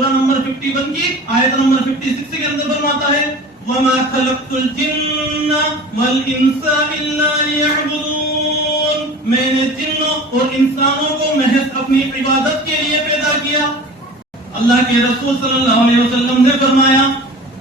سورہ نمبر 51 کی آیت نمبر 56 کے اندر فرماتا ہے وَمَا خَلَقْتُ الْجِنَّ وَالْإِنسَ إِلَّا لِيَعْبُدُونَ، میں نے جنوں اور انسانوں کو محض اپنی عبادت کے لیے پیدا کیا۔ اللہ کے رسول صلی اللہ علیہ وسلم نے فرمایا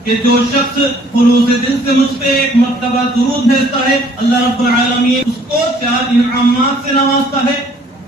کہ جو شخص خلوص دل سے مجھ پہ ایک مرتبہ درود بھیجتا ہے اللہ رب العالمین اس کو 4 انعامات سے نوازتا ہے۔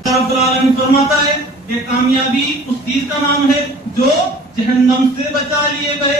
رب العالمین فرماتا ہے کہ کامیابی اس چیز کا نام ہے جو جہنم سے بچا لیے گئے،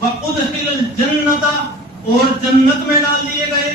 وَأُدْخِلَ الْجَنَّةَ اور جنت میں ڈال دیے گئے۔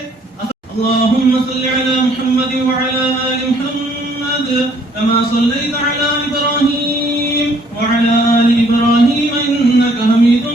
اللهم صل على محمد وعلى آل محمد كما صليت على إبراهيم وعلى آل إبراهيم إنك حميد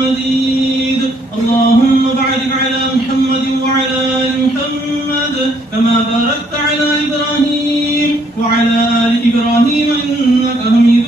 مجيد، اللهم بارك على محمد وعلى آل محمد كما باركت على إبراهيم وعلى آل إبراهيم إنك حميد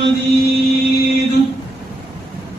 مجيد۔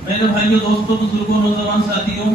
میرے بھائیو، دوستوں، بزرگوں، نوجوان ساتھیوں،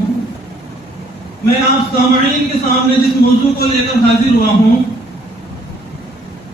میں آپ سامعین کے سامنے جس موضوع کو لے کر حاضر ہوا ہوں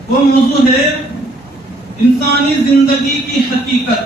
وہ موضوع ہے انسانی زندگی کی حقیقت۔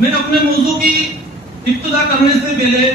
میں اپنے موضوع کی ابتدا کرنے سے پہلے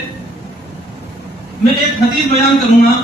میں ایک حدیث بیان کروں گا،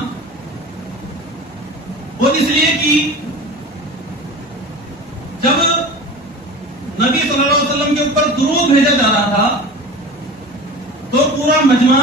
اور اس لیے کہ جب نبی صلی اللہ علیہ وسلم کے اوپر درود بھیجا جا رہا تھا تو پورا مجمع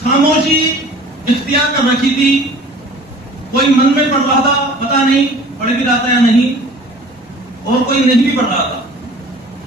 خاموشی اختیار کر رکھی تھی، کوئی من میں پڑھ رہا تھا، پتہ نہیں پڑھ بھی رہا تھا یا نہیں، اور کوئی نہیں بھی پڑھ رہا تھا۔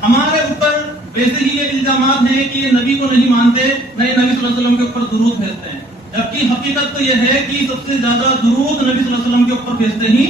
ہمارے اوپر ویسے ہی یہ الزامات ہیں کہ یہ نبی کو نہیں مانتے، نہیں نبی صلی اللہ علیہ وسلم کے اوپر درود بھیجتے ہیں، جبکہ حقیقت تو یہ ہے کہ سب سے زیادہ درود نبی صلی اللہ علیہ وسلم کے اوپر بھیجتے ہی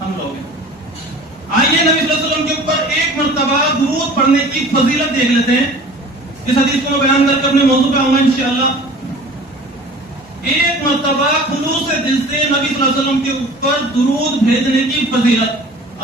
ہم لوگ ہیں۔ آئیے نبی صلی اللہ علیہ وسلم کے اوپر ایک مرتبہ درود پڑھنے کی فضیلت دیکھ لیتے ہیں۔ اس حدیث کو میں بیان کر کے اپنے موضوع پہ آؤں گا انشاءاللہ۔ ایک مرتبہ خلوص دل سے نبی صلی اللہ علیہ وسلم کے اوپر درود بھیجنے کی فضیلت۔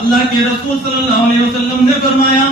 اللہ کے رسول صلی اللہ علیہ وسلم نے فرمایا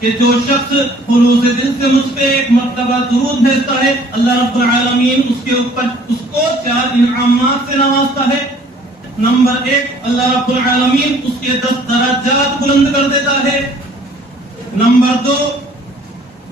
کہ جو شخص خلوص دل سے مجھ پہ ایک مرتبہ درود بھیجتا ہے اللہ رب العالمین اس کے اوپر اس کو 4 انعامات سے نوازتا ہے۔ نمبر 1، اللہ رب العالمین اس کے 10 درجات بلند کر دیتا ہے۔ نمبر 2،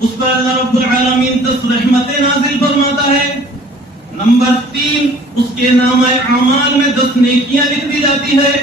اس پر اللہ رب العالمین 10 رحمتیں نازل فرماتا ہے۔ نمبر 3، اس کے نامہ اعمال میں 10 نیکیاں لکھ دی جاتی ہے۔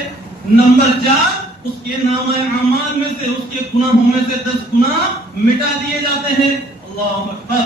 نمبر 4، اس کے نامہ اعمال میں سے اس کے گناہوں میں سے 10 گناہ مٹا دیے جاتے ہیں۔ اللہ اکبر۔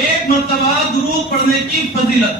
ایک مرتبہ درود پڑھنے کی فضیلت،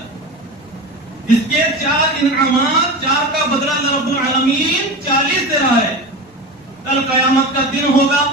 اس کے 4 انعامات، 4 کا بدلہ اللہ رب العالمین 40 دے رہا ہے۔ کل قیامت کا دن ہوگا،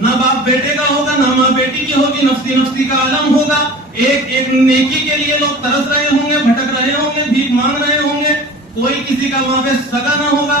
نہ باپ بیٹے کا ہوگا، نہ ماں بیٹی کی ہوگی، نفسی نفسی کا عالم ہوگا۔ ایک ایک نیکی کے لیے لوگ ترس رہے ہوں گے، بھٹک رہے ہوں گے، بھیک مانگ رہے ہوں گے، کوئی کسی کا وہاں پہ سگا نہ ہوگا۔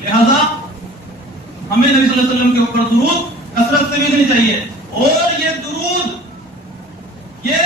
لہذا ہمیں نبی صلی اللہ علیہ وسلم کے اوپر درود کثرت سے بھیجنی چاہیے، اور یہ درود، یہ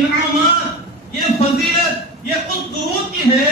انعامات، یہ فضیلت، یہ اس درود کی ہے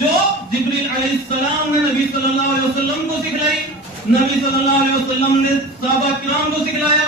جو جبریل علیہ السلام نے نبی صلی اللہ علیہ وسلم کو سکھلائی، نبی صلی اللہ علیہ وسلم نے صحابہ کرام کو سکھلایا،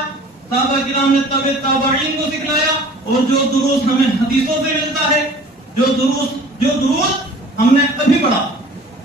صحابہ کرام نے تبع تابعین کو سکھلایا، اور جو دروس ہمیں حدیثوں سے ملتا ہے، جو دروس ہم نے ابھی پڑھا،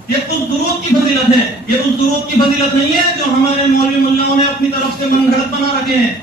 یہ اس درود کی فضیلت ہے۔ یہ اس درود کی فضیلت نہیں ہے جو ہمارے مولوی ملاؤں نے اپنی طرف سے من گھڑت بنا رکھے ہیں،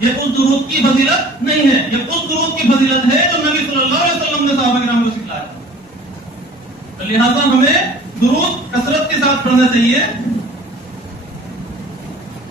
یہ اس درود کی فضیلت نہیں ہے، یہ اس درود کی فضیلت ہے جو نبی صلی اللہ علیہ وسلم نے صحابہ کرام کو سکھلایا۔ لہذا ہمیں درود کثرت کے ساتھ پڑھنا چاہیے۔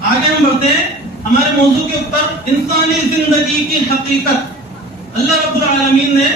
آگے ہم بڑھتے ہیں ہمارے موضوع کے اوپر، انسانی زندگی کی حقیقت۔ اللہ رب العالمین نے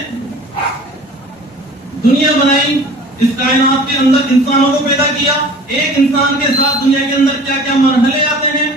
دنیا بنائی، اس کائنات کے اندر انسانوں کو پیدا کیا۔ ایک انسان کے ساتھ دنیا کے اندر کیا کیا مرحلے آتے ہیں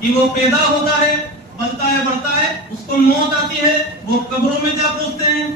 کہ وہ پیدا ہوتا ہے، پلتا ہے، بڑھتا ہے، اس کو موت آتی ہے، وہ قبروں میں جا پہنچتے ہیں۔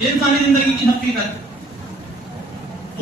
یہ انسانی زندگی کی حقیقت۔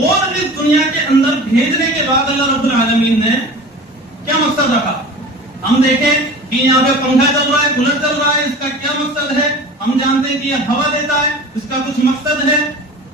اور اس دنیا کے اندر بھیجنے کے بعد اللہ رب العالمین نے کیا مقصد رکھا؟ ہم دیکھیں کہ یہاں پہ پنکھا چل رہا ہے، کولر چل رہا ہے، اس کا کیا مقصد ہے؟ ہم جانتے ہیں کہ یہ ہوا دیتا ہے، اس کا کچھ مقصد ہے۔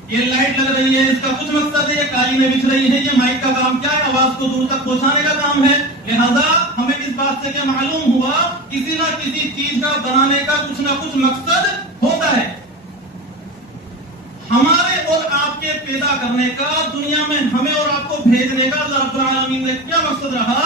یہ لائٹ لگ رہی ہے، اس کا کچھ مقصد ہے۔ یہ قالینیں بچھ رہی ہے، یہ مائک کا کام کیا ہے؟ آواز کو دور تک پہنچانے کا کام ہے۔ لہذا ہمیں اس بات سے کیا معلوم ہوا؟ کسی نہ کسی چیز کا بنانے کا کچھ نہ کچھ مقصد ہوتا ہے۔ پیدا کرنے کا، دنیا میں ہمیں اور آپ کو بھیجنے کا اللہ رب العالمین نے کیا مقصد رہا؟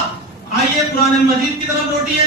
آئیے قرآن مجید کی طرف لوٹیے۔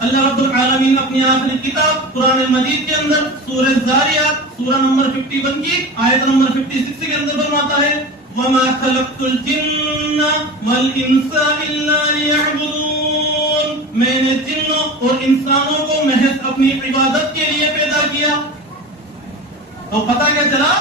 اللہ رب العالمین اپنی آخری کتاب قرآن مجید کے اندر سورہ زاریات سورہ نمبر 51 کی آیت نمبر 56 کے اندر فرماتا ہے وَمَا خَلَقْتُ الْجِنَّ وَالْإِنسَ إِلَّا لِيَعْبُدُونَ، میں نے جنوں اور انسانوں کو محض اپنی عبادت کے لیے پیدا کیا۔ تو پتہ کیا چلا؟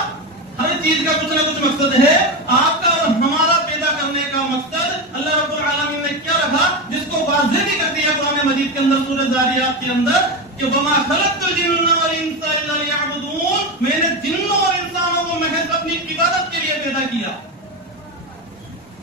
ہر چیز کا کچھ نہ کچھ مقصد ہے۔ آپ کا اور ہمارا پیدا کرنے کا مقصد اللہ رب العالمین نے کیا رکھا، جس کو واضح بھی کر دیا قرآن مجید کے اندر سورہ زاریات کے اندر کہ وَمَا خَلَقْتُ الْجِنَّ وَالْإِنسَ إِلَّا لِيَعْبُدُونَ، میں نے جنوں اور انسانوں کو محض اپنی عبادت کے لیے پیدا کیا۔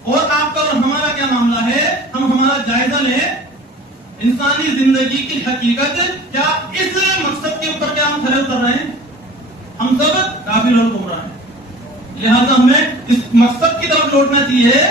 اور آپ کا اور ہمارا کیا معاملہ ہے؟ ہم ہمارا جائزہ لیں، انسانی زندگی کی حقیقت کیا اس مقصد کے اوپر کیا ہم کھڑے اتر رہے ہیں؟ ہم سب غافل اور گمراہ ہیں۔ لہذا ہمیں اس مقصد کی طرف لوٹنا چاہیے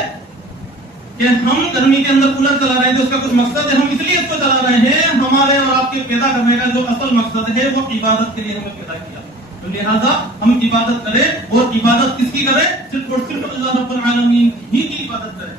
کہ ہم گرمی کے اندر کولر چلا رہے ہیں تو اس کا کچھ مقصد ہے، ہم اس لیے اس کو چلا رہے ہیں، ہمارے اور آپ کے پیدا کرنے کا جو اصل مقصد ہے وہ عبادت کے لیے ہمیں پیدا کیا۔ تو لہذا ہم عبادت کریں، اور عبادت کس کی کریں؟ صرف اور صرف اللہ رب العالمین ہی کی عبادت کریں۔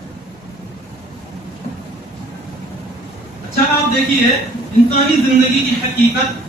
اچھا آپ دیکھیے انسانی زندگی کی حقیقت،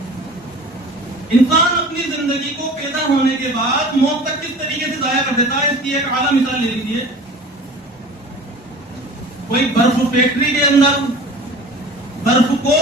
انسان اپنی زندگی کو پیدا ہونے کے بعد موت تک کس طریقے سے ضائع کر دیتا ہے، اس کی ایک اعلیٰ مثال لے لیجیے۔ کوئی برف فیکٹری کے اندر برف کو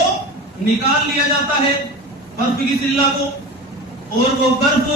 نکال لیا جاتا ہے، برف کی سلہ کو، اور وہ برف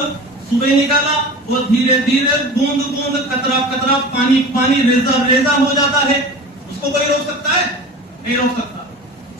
صبح نکالا وہ دھیرے دھیرے بوند بوند قطرہ قطرہ پانی پانی ریزہ ریزہ ہو جاتا ہے۔ اس کو کوئی روک سکتا ہے؟ نہیں روک سکتا۔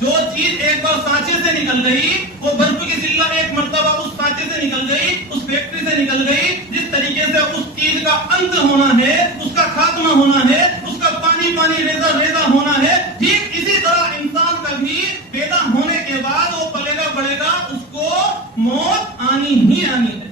جو چیز ایک بار سانچے سے نکل گئی، وہ برف کی سلہ ایک مرتبہ اس سانچے سے نکل گئی، اس فیکٹری سے نکل گئی، جس طریقے سے اس چیز کا انت ہونا ہے، اس کا خاتمہ ہونا ہے، اس کا پانی پانی ریزہ ریزہ ہونا ہے، ٹھیک اسی طرح انسان کا بھی پیدا ہونے کے بعد وہ پلے گا بڑھے گا، اس کو موت آنی ہی آنی ہے۔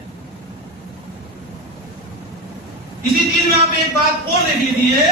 اسی چیز میں آپ ایک بات اور دیکھ لیجیے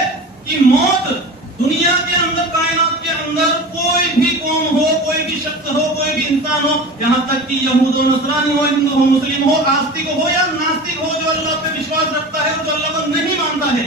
کہ موت دنیا کے اندر، کائنات کے اندر کوئی بھی قوم ہو، کوئی بھی شخص ہو، کوئی بھی انسان ہو، یہاں تک کہ یہود و نصرانی ہو، ہندو ہو، مسلم ہو، آستک ہو یا ناستک ہو، جو اللہ پہ وشواس رکھتا ہے اور جو اللہ کو نہیں مانتا ہے،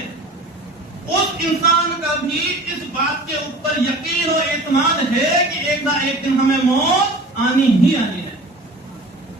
اس انسان کا بھی اس بات کے اوپر یقین و اعتماد ہے کہ ایک نہ ایک دن ہمیں موت آنی ہی آنی ہے۔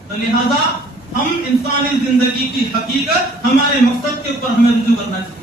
تو لہذا ہم انسانی زندگی کی حقیقت ہمارے مقصد کے اوپر ہمیں رجوع کرنا چاہیے۔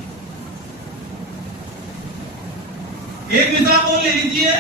ایک مثال اور لے لیجیے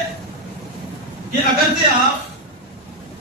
کہ اگر سے آپ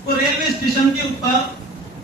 کو ریلوے اسٹیشن کے اوپر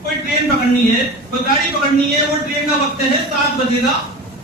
کوئی ٹرین پکڑنی ہے، کوئی گاڑی پکڑنی ہے، وہ ٹرین کا وقت ہے 7 بجے کا،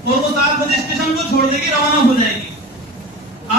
اور وہ 7 بجے اسٹیشن کو چھوڑ دے گی، روانہ ہو جائے گی۔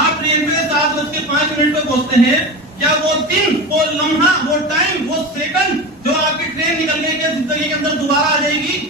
آپ ٹرین پہ 7:05 پہ پہنچتے ہیں، کیا وہ دن، وہ لمحہ، وہ ٹائم، وہ سیکنڈ جو آپ کی ٹرین نکلنے کے زندگی کے اندر دوبارہ آ جائے گی؟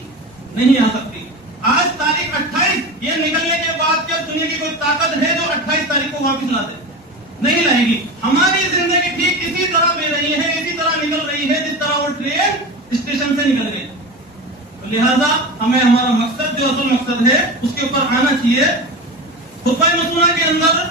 نہیں آ سکتی۔ آج تاریخ 28، یہ نکلنے کے بعد کیا دنیا کی کوئی طاقت ہے جو 28 تاریخ کو واپس لا دے؟ نہیں لائے گی۔ ہماری زندگی ٹھیک اسی طرح بہ رہی ہے، اسی طرح نکل رہی ہے جس طرح وہ ٹرین اسٹیشن سے نکل گئی۔ لہذا ہمیں ہمارا مقصد، جو اصل مقصد ہے، اس کے اوپر آنا چاہیے۔ خطبہ مسنونہ کے اندر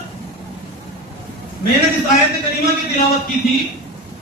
میں نے جس آیت کریمہ کی تلاوت کی تھی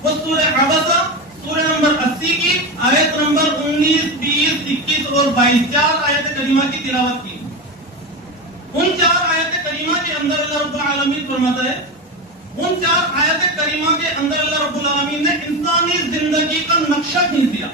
وہ سورہ عبسہ سورہ نمبر 80 کی آیت نمبر 19، 20، 21 اور 22 4 آیت کریمہ کی تلاوت کی۔ ان 4 آیت کریمہ کے اندر اللہ رب العالمین فرماتا ہے، ان 4 آیت کریمہ کے اندر اللہ رب العالمین نے انسانی زندگی کا نقشہ کھینچ دیا۔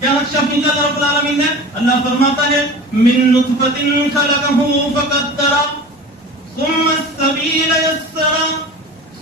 کیا نقشہ کھینچا اللہ رب العالمین نے؟ اللہ فرماتا ہے من نطفۃ خلقہ فقدر ثم السبیل یسر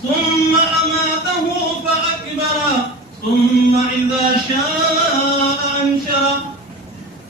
ثم اماتہ فاکبر ثم اذا شاء انشر۔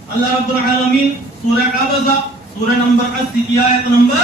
اللہ رب العالمین سورہ عبسہ سورہ نمبر 80 کی آیت نمبر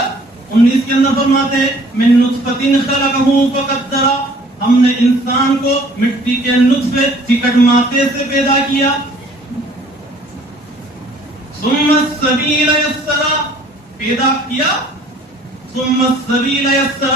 19 کے اندر فرماتے ہیں من نطفۃ خلقہ فقدر، ہم نے انسان کو مٹی کے نطفے چکٹ ماتے سے پیدا کیا۔ ثم السبیل یسر، پیدا کیا، ثم السبیل یسر،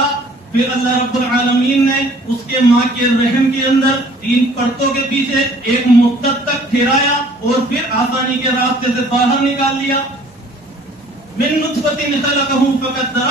پھر اللہ رب العالمین نے اس کے ماں کے رحم کے اندر 3 پرتوں کے پیچھے ایک مدت تک ٹھہرایا اور پھر آسانی کے راستے سے باہر نکال لیا۔ من نطفۃ خلقہ فقدر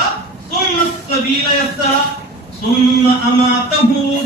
ثم السبیل یسر ثم اماتہ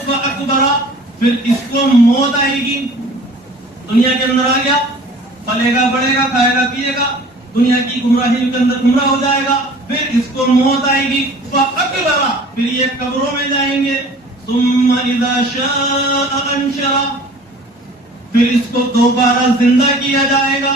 فاکبر، پھر اس کو موت آئے گی، دنیا کے اندر آ گیا، پلے گا بڑھے گا، کھائے گا پیے گا، دنیا کی گمراہی کے اندر گمراہ ہو جائے گا، پھر اس کو موت آئے گی، فَأَكْبَرَ، پھر یہ قبروں میں جائیں گے، ثُمَّ إِذَا شَاءَ أَنشَرَ، پھر اس کو دوبارہ زندہ کیا جائے گا،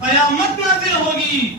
قیامت نازل ہوگی۔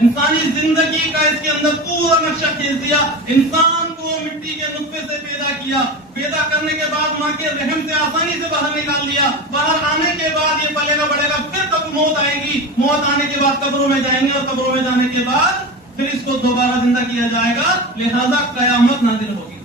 انسانی زندگی کا اس کے اندر پورا نقشہ کھینچ دیا۔ انسان کو مٹی کے نطفے سے پیدا کیا، پیدا کرنے کے بعد ماں کے رحم سے آسانی سے باہر نکال دیا، باہر آنے کے بعد یہ پلے گا بڑھے گا، پھر کب موت آئے گی، موت آنے کے بعد قبروں میں جائیں گے، اور قبروں میں جانے کے بعد پھر اس کو دوبارہ زندہ کیا جائے گا، لہذا قیامت نازل ہوگی۔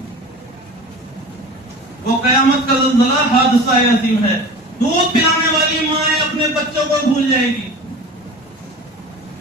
وہ قیامت کا زلزلہ حادثہ عظیم ہے۔ دودھ پلانے والی مائیں اپنے بچوں کو بھول جائے گی،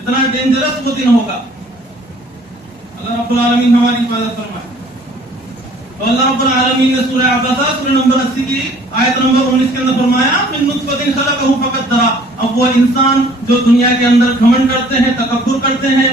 اتنا ڈینجرس وہ دن ہوگا۔ اللہ رب العالمین ہماری حفاظت فرمائے۔ تو اللہ رب العالمین نے سورہ عبسہ سورہ نمبر 80 کی آیت نمبر 19 کے اندر فرمایا من نطفۃ خلقہ فقدرہ۔ اب وہ انسان جو دنیا کے اندر گھمنڈ کرتے ہیں، تکبر کرتے ہیں،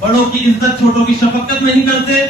بڑوں کی عزت چھوٹوں کی شفقت نہیں کرتے،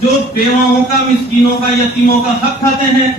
جو بیواؤں کا، مسکینوں کا، یتیموں کا حق کھاتے ہیں،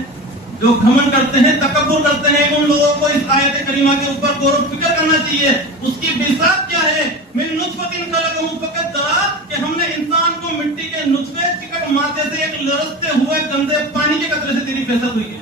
جو گھمنڈ کرتے ہیں، تکبر کرتے ہیں، ان لوگوں کو اس آیت کریمہ کے اوپر غور و فکر کرنا چاہیے۔ اس کی بساط کیا ہے؟ من نطفۃ خلقہ فقدرہ، کہ ہم نے انسان کو مٹی کے نطفے چکٹ مادے سے ایک لرزتے ہوئے گندے پانی کے قطرے سے تیری بساط ہوئی ہے۔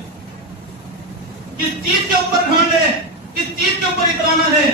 کس چیز کے اوپر گھمنڈ ہے؟ کس چیز کے اوپر اترانا ہے؟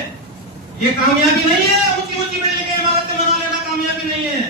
یہ کامیابی نہیں ہے اونچی اونچی بلڈنگیں عمارتیں بنا لینا، کامیابی نہیں ہے۔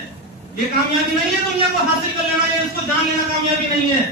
یہ کامیابی نہیں ہے دنیا کو حاصل کر لینا، یہ اس کو جان لینا کامیابی نہیں ہے۔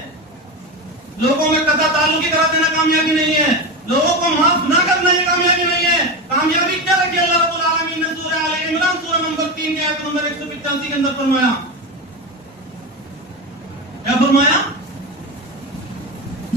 لوگوں میں قطع تعلقی کرا دینا کامیابی نہیں ہے، لوگوں کو معاف نہ کرنا یہ کامیابی نہیں ہے۔ کامیابی کیا رکھی اللہ رب العالمین نے سورہ آل عمران سورہ نمبر 3 کی آیت نمبر 185 کے اندر فرمایا، کیا فرمایا؟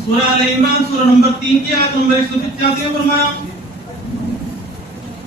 سورہ آل عمران سورہ نمبر 3 کی آیت نمبر 185 میں فرمایا،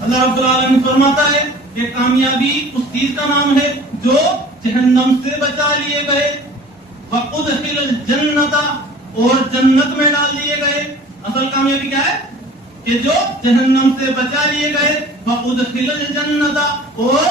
اللہ رب العالمین فرماتا ہے کہ کامیابی اس چیز کا نام ہے جو جہنم سے بچا لیے گئے، وَأُدْخِلَ الْجَنَّةَ، اور جنت میں ڈال دیے گئے۔ اصل کامیابی کیا ہے؟ کہ جو جہنم سے بچا لیے گئے، وَأُدْخِلَ الْجَنَّةَ، اور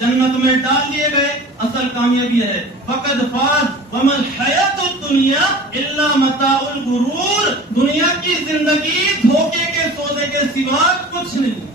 جنت میں ڈال دیے گئے، اصل کامیابی ہے۔ فَقَدْ فَازَ وَمَا الْحَيَاةُ الدُّنْيَا إِلَّا مَتَاعُ الْغُرُورِ، دنیا کی زندگی دھوکے کے سودے کے سوا کچھ نہیں۔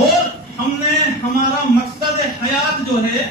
اور ہم نے ہمارا مقصد حیات جو ہے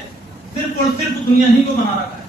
صرف اور صرف دنیا ہی کو بنا رکھا ہے۔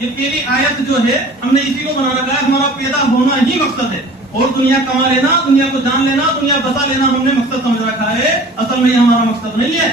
یہ پہلی آیت جو ہے ہم نے اسی کو بنا رکھا ہے، ہمارا پیدا ہونا ہی مقصد ہے، اور دنیا کما لینا، دنیا کو جان لینا، دنیا بسا لینا ہم نے مقصد سمجھ رکھا ہے۔ اصل میں یہ ہمارا مقصد نہیں ہے۔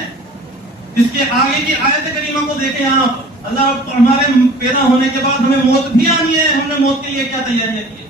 اس کے آگے کی آیت کریمہ کو دیکھیں آپ، اللہ رب ہمارے پیدا ہونے کے بعد ہمیں موت بھی آنی ہے، ہم نے موت کے لیے کیا تیاریاں کی ہے۔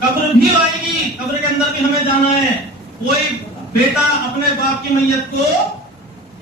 قبر بھی آئے گی، قبر کے اندر بھی ہمیں جانا ہے۔ کوئی بیٹا اپنے باپ کی میت کو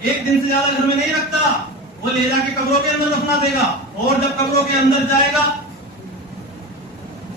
ایک دن سے زیادہ گھر میں نہیں رکھتا، وہ لے جا کے قبروں کے اندر دفنا دے گا، اور جب قبروں کے اندر جائے گا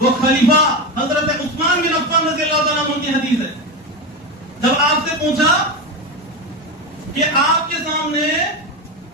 وہ خلیفہ حضرت عثمان بن عفان رضی اللہ تعالیٰ عنہ کی حدیث ہے، جب آپ سے پوچھا کہ آپ کے سامنے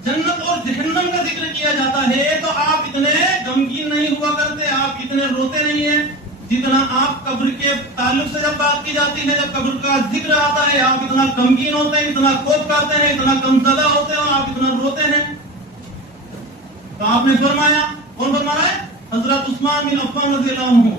جنت اور جہنم کا ذکر کیا جاتا ہے تو آپ اتنے غمگین نہیں ہوا کرتے، آپ اتنے روتے نہیں ہیں جتنا آپ قبر کے تعلق سے جب بات کی جاتی ہے، جب قبر کا ذکر آتا ہے آپ اتنا غمگین ہوتے ہیں، اتنا خوف کھاتے ہیں، اتنا غمزدہ ہوتے ہیں، اور آپ اتنا روتے ہیں۔ تو آپ نے فرمایا، کون فرما رہا ہے؟ حضرت عثمان بن عفان رضی اللہ عنہ۔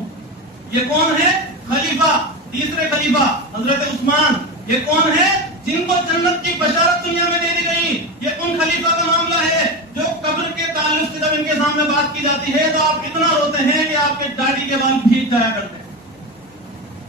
یہ کون ہے؟ خلیفہ، تیسرے خلیفہ حضرت عثمان۔ یہ کون ہے؟ جن کو جنت کی بشارت دنیا میں دے دی گئی۔ یہ ان خلیفہ کا معاملہ ہے جو قبر کے تعلق سے جب ان کے سامنے بات کی جاتی ہے تو آپ اتنا روتے ہیں کہ آپ کے داڑھی کے بال بھیگ جایا کرتے ہیں۔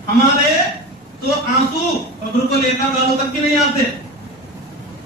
ہمارے تو آنسو قبر کو لے کر گالوں تک بھی نہیں آتے،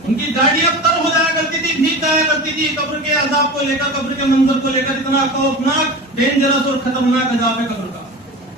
ان کی داڑھی اب تر ہو جایا کرتی تھی، بھیگ جایا کرتی تھی، قبر کے عذاب کو لے کر، قبر کے منظر کو لے کر، اتنا خوفناک، ڈینجرس اور خطرناک عذاب ہے قبر کا۔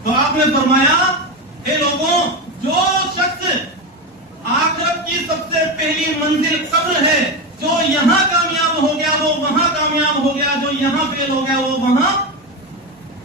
تو آپ نے فرمایا، اے لوگوں، جو شخص آخرت کی سب سے پہلی منزل قبر ہے، جو یہاں کامیاب ہو گیا وہ وہاں کامیاب ہو گیا، جو یہاں فیل ہو گیا وہ وہاں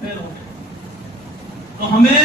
فیل ہو گیا۔ تو ہمیں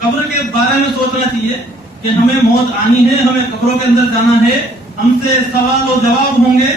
قبر کے بارے میں سوچنا چاہیے کہ ہمیں موت آنی ہے، ہمیں قبروں کے اندر جانا ہے، ہم سے سوال و جواب ہوں گے۔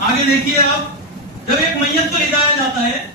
آگے دیکھیے، اب جب ایک میت کو لے جایا جاتا ہے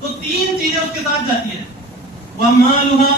تو تین چیزیں اس کے ساتھ جاتی ہیں، وَمَالُهَا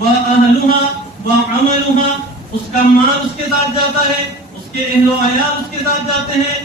وَأَهْلُهَا وَعَمَلُهَا، اس کا مال اس کے ساتھ جاتا ہے، اس کے اہل و عیال اس کے ساتھ جاتے ہیں،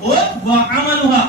اور وَعَمَلُهَا،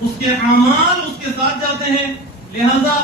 اس کے اعمال اس کے ساتھ جاتے ہیں۔ لہذا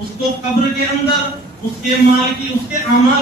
اس کو قبر کے اندر اس کے اعمال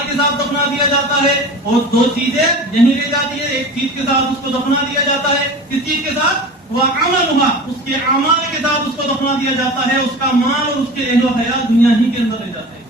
کے ساتھ دفنا دیا جاتا ہے، اور دو چیزیں یہیں لے جاتی ہے، ایک چیز کے ساتھ اس کو دفنا دیا جاتا ہے، کس چیز کے ساتھ؟ وَعَمَلُهَا، اس کے اعمال کے ساتھ اس کو دفنا دیا جاتا ہے، اس کا مال اور اس کے اہل و حیات دنیا ہی کے اندر لے جاتے ہیں۔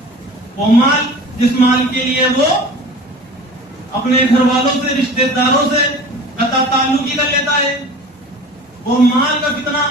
وہ مال جس مال کے لیے وہ اپنے گھر والوں سے، رشتہ داروں سے قطع تعلقی کر لیتا ہے، وہ مال کا فتنہ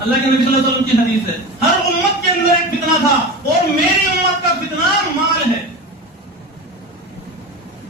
اللہ کے نبی صلی اللہ علیہ وسلم کی حدیث ہے، ہر امت کے اندر ایک فتنہ تھا اور میری امت کا فتنہ مال ہے۔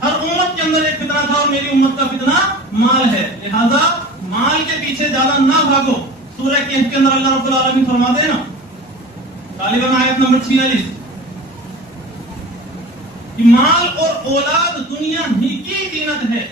ہر امت کے اندر ایک فتنہ تھا اور میری امت کا فتنہ مال ہے، لہذا مال کے پیچھے زیادہ نہ بھاگو۔ سورہ کہف کے اندر اللہ رب العالمین فرماتے ہیں نا، غالباً آیت نمبر 46، کہ مال اور اولاد دنیا ہی کی زینت ہے،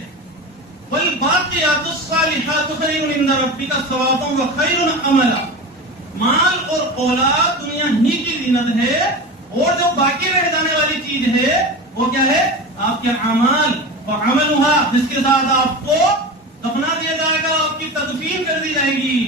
والباقیات الصالحات خیر عند ربک ثوابا وخیر عملا۔ مال اور اولاد دنیا ہی کی زینت ہے، اور جو باقی رہ جانے والی چیز ہے وہ کیا ہے؟ آپ کے اعمال، وعملها، جس کے ساتھ آپ کو دفنا دیا جائے گا، آپ کی تدفین کر دی جائے گی۔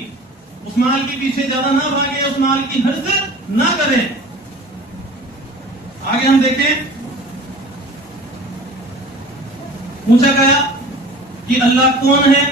اس مال کے پیچھے زیادہ نہ بھاگے، اس مال کی حرص نہ کریں۔ آگے ہم دیکھیں، پوچھا گیا کہ اللہ کون ہے؟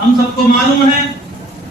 ہم سب کو معلوم ہے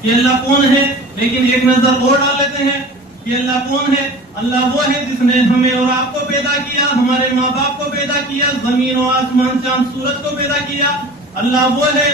کہ اللہ کون ہے، لیکن ایک نظر اور ڈال لیتے ہیں کہ اللہ کون ہے۔ اللہ وہ ہے جس نے ہمیں اور آپ کو پیدا کیا، ہمارے ماں باپ کو پیدا کیا، زمین و آسمان، چاند سورج کو پیدا کیا۔ اللہ وہ ہے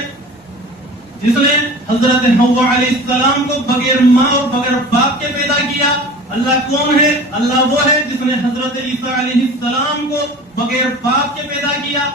جس نے حضرت حوا علیہ السلام کو بغیر ماں اور بغیر باپ کے پیدا کیا۔ اللہ کون ہے؟ اللہ وہ ہے جس نے حضرت عیسیٰ علیہ السلام کو بغیر باپ کے پیدا کیا۔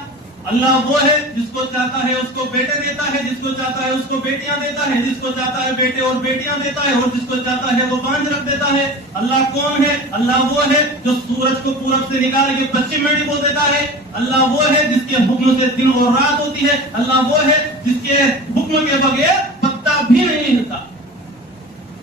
اللہ وہ ہے جس کو چاہتا ہے اس کو بیٹے دیتا ہے، جس کو چاہتا ہے اس کو بیٹیاں دیتا ہے، جس کو چاہتا ہے بیٹے اور بیٹیاں دیتا ہے، اور جس کو چاہتا ہے وہ بانجھ رکھ دیتا ہے۔ اللہ کون ہے؟ اللہ وہ ہے جو سورج کو پورب سے نکال کے پچھم میں ڈبو دیتا ہے۔ اللہ وہ ہے جس کے حکم سے دن اور رات ہوتی ہے۔ اللہ وہ ہے جس کے حکم کے بغیر پتا بھی نہیں ہلتا۔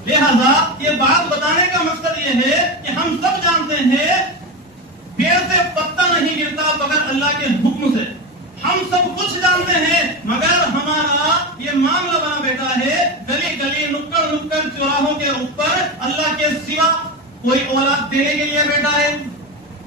لہذا یہ بات بتانے کا مقصد یہ ہے کہ ہم سب جانتے ہیں پیڑ سے پتا نہیں گرتا مگر اللہ کے حکم سے۔ ہم سب کچھ جانتے ہیں مگر ہمارا یہ معاملہ بنا بیٹھا ہے گلی گلی، نکڑ نکڑ، چوراہوں کے اوپر اللہ کے سوا کوئی اولاد دینے کے لیے بیٹھا ہے،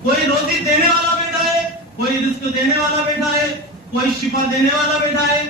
کوئی روزی دینے والا بیٹھا ہے، کوئی رزق دینے والا بیٹھا ہے، کوئی شفا دینے والا بیٹھا ہے۔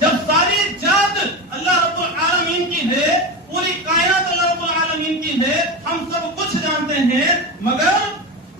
جب ساری جات اللہ رب العالمین کی ہے، پوری کائنات اللہ رب العالمین کی ہے، ہم سب کچھ جانتے ہیں مگر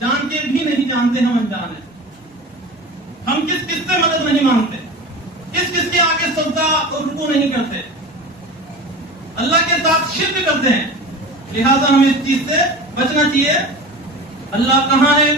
جان کے بھی نہیں جانتے ہم انجان ہیں۔ ہم کس کس سے مدد نہیں مانگتے، کس کس کے آگے سجدہ اور رکوع نہیں کرتے، اللہ کے ساتھ شرک کرتے ہیں۔ لہذا ہمیں اس چیز سے بچنا چاہیے۔ اللہ کہاں ہے؟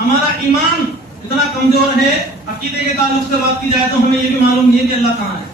ہمارا ایمان اتنا کمزور ہے، عقیدے کے تعلق سے بات کی جائے تو ہمیں یہ بھی معلوم نہیں ہے کہ اللہ کہاں ہے۔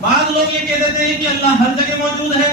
بعض لوگ یہ کہہ دیتے ہیں کہ اللہ ہر جگہ موجود ہے،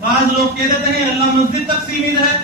بعض لوگ کہہ دیتے ہیں اللہ مسجد تک سیمت ہے۔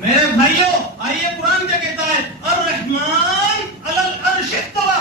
میرے بھائیوں، آئیے قرآن کیا کہتا ہے؟ الرحمن علی العرش استوى،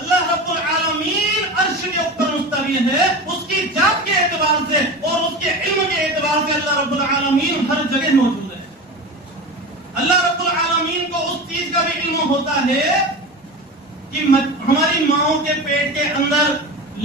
اللہ رب العالمین عرش کے اوپر مستوی ہے۔ اس کی ذات کے اعتبار سے اور اس کے علم کے اعتبار سے اللہ رب العالمین ہر جگہ موجود ہے۔ اللہ رب العالمین کو اس چیز کا بھی علم ہوتا ہے کہ ہماری ماؤں کے پیٹ کے اندر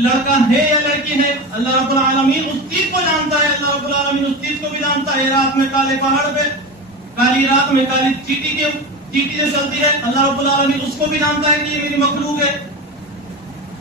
لڑکا ہے یا لڑکی ہے۔ اللہ رب العالمین اس چیز کو جانتا ہے، اللہ رب العالمین اس چیز کو بھی جانتا ہے۔ رات میں کالے پہاڑ پہ، کالی رات میں کالی چیٹی جو چلتی ہے، اللہ رب العالمین اس کو بھی جانتا ہے کہ یہ میری مخلوق ہے۔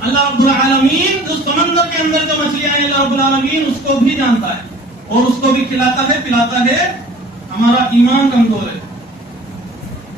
اللہ رب العالمین جو سمندر کے اندر جو مچھلیاں ہیں، اللہ رب العالمین اس کو بھی جانتا ہے اور اس کو بھی کھلاتا ہے پلاتا ہے۔ ہمارا ایمان کمزور ہے۔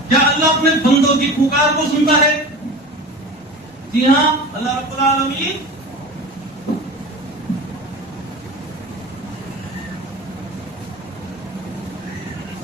کیا اللہ اپنے بندوں کی پکار کو سنتا ہے؟ جی ہاں، اللہ رب العالمین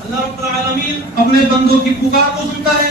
اللہ رب العالمین اپنے بندوں کی پکار کو سنتا ہے۔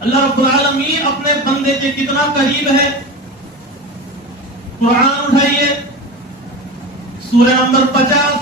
اللہ رب العالمین اپنے بندے کے کتنا قریب ہے۔ قرآن اٹھائیے، سورہ نمبر 50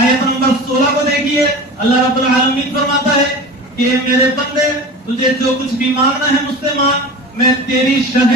آیت نمبر 16 کو دیکھیے۔ اللہ رب العالمین فرماتا ہے کہ میرے بندے، تجھے جو کچھ بھی مانگنا ہے مجھ سے مانگ، میں تیری شہ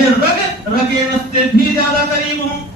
رگ نس سے بھی زیادہ قریب ہوں۔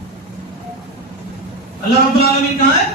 اللہ رب العالمین کہاں ہے؟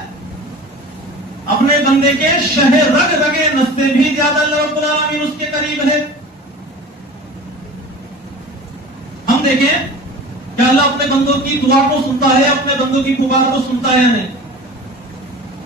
اپنے بندے کے شہ رگ نس سے بھی زیادہ اللہ رب العالمین اس کے قریب ہے۔ ہم دیکھیں کیا اللہ اپنے بندوں کی دعا کو سنتا ہے، اپنے بندوں کی پکار کو سنتا ہے یا نہیں؟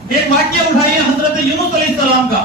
ایک واقعہ اٹھائیے حضرت یونس علیہ السلام کا.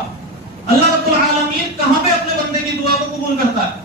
اللہ رب العالمین کہاں پہ اپنے بندے کی دعا کو قبول کرتا ہے،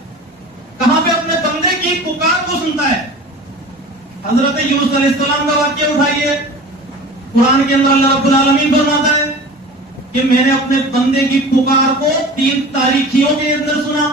کہاں پہ اپنے بندے کی پکار کو سنتا ہے؟ حضرت یونس علیہ السلام کا واقعہ اٹھائیے. قرآن کے اندر اللہ رب العالمین فرماتا ہے کہ میں نے اپنے بندے کی پکار کو 3 تاریکیوں کے اندر سنا.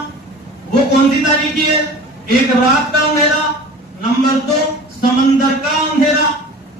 وہ کون سی تاریکی ہے؟ ایک رات کا اندھیرا، نمبر 2 سمندر کا اندھیرا،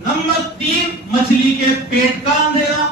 نمبر 3 مچھلی کے پیٹ کا اندھیرا.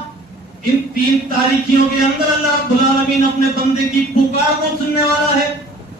ان 3 تاریکیوں کے اندر اللہ رب العالمین اپنے بندے کی پکار کو سننے والا ہے.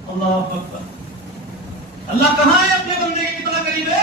اللہ اکبر. اللہ کہاں ہے اپنے بندے کے کتنا قریب ہے؟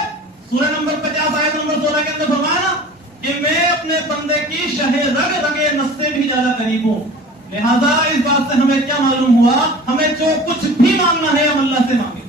سورہ نمبر 50 آیت نمبر 16 کے اندر فرمایا کہ میں اپنے بندے کی شہ رگ رگے نس سے بھی زیادہ قریب ہوں. لہذا اس بات سے ہمیں کیا معلوم ہوا؟ ہمیں جو کچھ بھی مانگنا ہے ہم اللہ سے مانگے،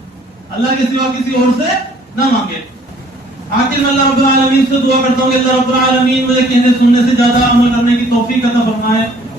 اللہ کے سوا کسی اور سے نہ مانگے. آخر میں اللہ رب العالمین سے دعا کرتا ہوں کہ اللہ رب العالمین مجھے کہنے سننے سے زیادہ عمل کرنے کی توفیق عطا فرمائے.